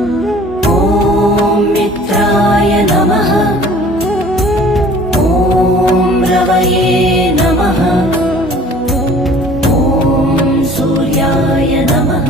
ॐ मित्राय नमः। ॐ रवये नमः। ॐ सूर्याय नमः।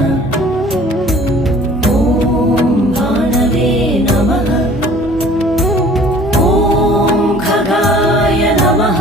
ॐ भानवे नमः। ॐ खगाय नमः।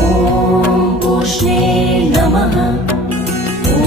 ॐ पूष्णे नमः। ॐ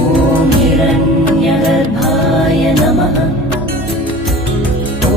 हिरण्यगर्भाय नमः। ॐ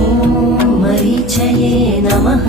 मरीचये नमः।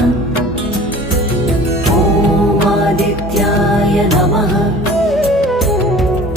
ॐ आदित्याय नमः।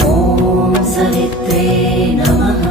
ॐ सवित्रे नमः।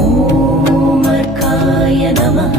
ॐ अर्काय नमः।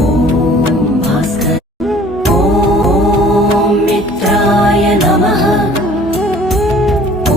ॐ भास्कर। ॐ मित्राय नमः। ॐ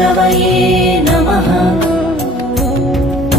रवये नमः।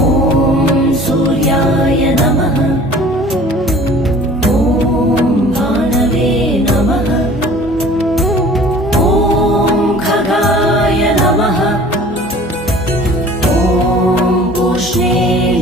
ॐ सूर्याय नमः। ॐ भानवे नमः। ॐ खगाय नमः। ॐ पूष्णे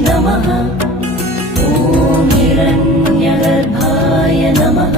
नमः। ॐ हिरण्यगर्भाय नमः।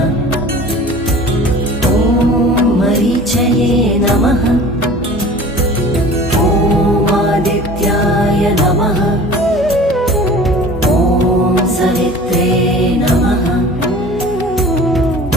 ॐ मरीचये नमः। ॐ आदित्याय नमः। ॐ सवित्रे नमः।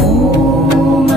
ॐ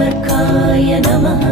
अर्काय नमः।